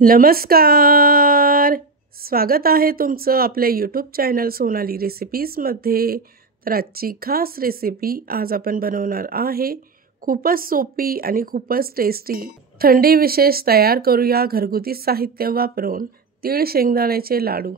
नमस्कार, स्वागत आहे तुमचं आपल्या यूट्यूब चॅनल सोनाली रेसिपीजमध्ये। तर आजची खास रेसिपी आज आपण बनवणार आहे खूपच सोपी आणि खूपच टेस्टी थंडी विशेष तयार करूया घरगुती साहित्य वापरून तीळ शेंगदाण्याचे लाडू।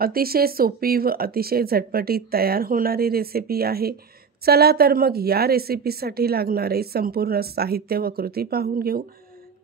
अतिशय सोपी व अतिशय झटपटीत तयार होणारी रेसिपी आहे। चला तर मग या रेसिपीसाठी लागणारे संपूर्ण साहित्य व कृती पाहून घेऊ।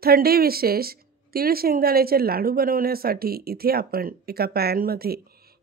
थंडी विशेष तीळ शेंगदाण्याचे लाडू बनवण्यासाठी इथे आपण एका पॅनमध्ये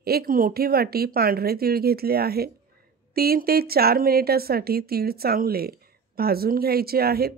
एक मोठी वाटी पांढरे तीळ घेतले आहे। 3 ते 4 मिनिटांसाठी तीळ चांगले भाजून घ्यायचे आहेत।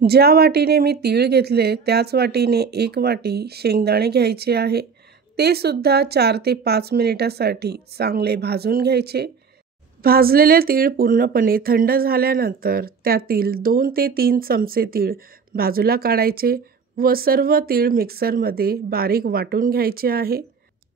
ज्या वाटीने मी तीळ घेतले त्याच वाटीने 1 वाटी शेंगदाणे घ्यायचे आहे। ते सुद्धा 4 ते 5 मिनिटांसाठी चांगले भाजून घ्यायचे। भाजलेले तीळ पूर्णपणे थंड झाल्यानंतर त्यातील 2 ते 3 चमचे तीळ बाजूला काढायचे व सर्व तीळ मिक्सरमध्ये बारीक वाटून घ्यायचे आहे।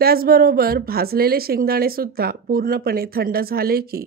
त्याचबरोबर भाजलेले शेंगदाणे सुद्धा पूर्णपणे थंड झाले की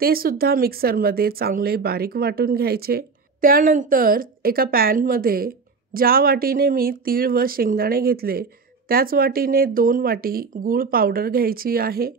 ते सुद्धा मिक्सरमध्ये चांगले बारीक वाटून घ्यायचे। त्यानंतर एका पॅनमध्ये ज्या वाटीने मी तीळ व शेंगदाणे घेतले त्याच वाटीने 2 वाटी गूळ पावडर घ्यायची आहे।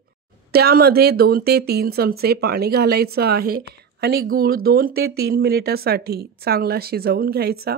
त्यामध्ये 2 ते 3 चमचे पाणी घालायचं आहे आणि गूळ 2 ते 3 मिनिटांसाठी चांगला शिजवून घ्यायचा।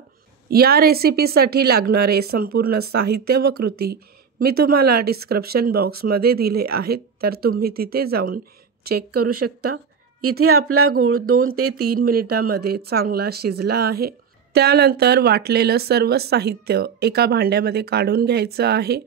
या रेसिपीसाठी लागणारे संपूर्ण साहित्य व कृती मी तुम्हाला डिस्क्रिप्शन बॉक्समध्ये दिले आहेत, तर तुम्ही तिथे जाऊन चेक करू शकता। इथे आपला गूळ 2 ते 3 मिनिटांमध्ये चांगला शिजला आहे। त्यानंतर वाटलेलं सर्व साहित्य एका भांड्यामध्ये काढून घ्यायचं आहे।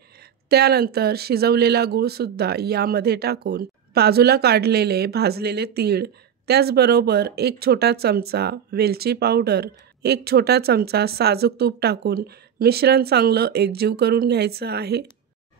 त्यानंतर शिजवलेला गूळ सुद्धा यामध्ये टाकून बाजूला काढलेले भाजलेले तीळ, त्याचबरोबर 1 छोटा चमचा वेलची पावडर, 1 छोटा चमचा साजूक तूप टाकून मिश्रण चांगलं एकजीव करून घ्यायचं आहे।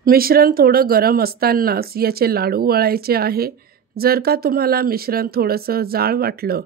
मिश्रण थोडं गरम असतानाच याचे लाडू वळायचे आहे। जर का तुम्हाला मिश्रण थोडंसं जाड वाटलं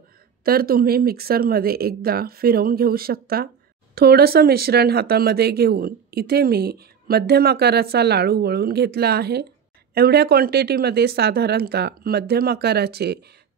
तर तुम्ही मिक्सरमध्ये एकदा फिरवून घेऊ शकता। थोडंसं मिश्रण हातामध्ये घेऊन इथे मी मध्यम आकाराचा लाडू वळून घेतला आहे। एवढ्या क्वांटिटीमध्ये साधारणतः मध्यम आकाराचे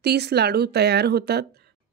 30 लाडू तयार होतात।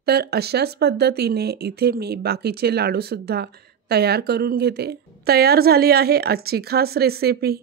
तर अशाच पद्धतीने इथे मी बाकीचे लाडू सुद्धा तयार करून घेते। तयार झाली आहे आजची खास रेसिपी।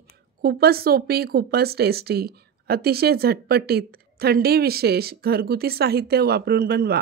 खूपच सोपी, खूपच टेस्टी, अतिशय झटपटीत थंडी विशेष घरगुती साहित्य वापरून बनवा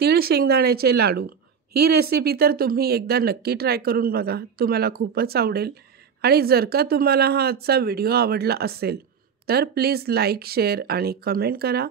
तीळ शेंगदाण्याचे लाडू। ही रेसिपी तर तुम्ही एकदा नक्की ट्राय करून बघा, तुम्हाला खूपच आवडेल। आणि जर का तुम्हाला हा आजचा व्हिडिओ आवडला असेल तर प्लीज लाईक, शेअर आणि कमेंट करा।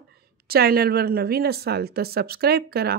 चॅनलवर नवीन असाल तर सबस्क्राईब करा।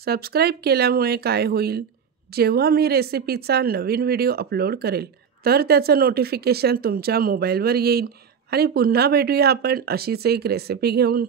सबस्क्राईब केल्यामुळे काय होईल, जेव्हा मी रेसिपीचा नवीन व्हिडिओ अपलोड करेल तर त्याचं नोटिफिकेशन तुमच्या मोबाईलवर येईल। आणि पुन्हा भेटूया आपण अशीच एक रेसिपी घेऊन।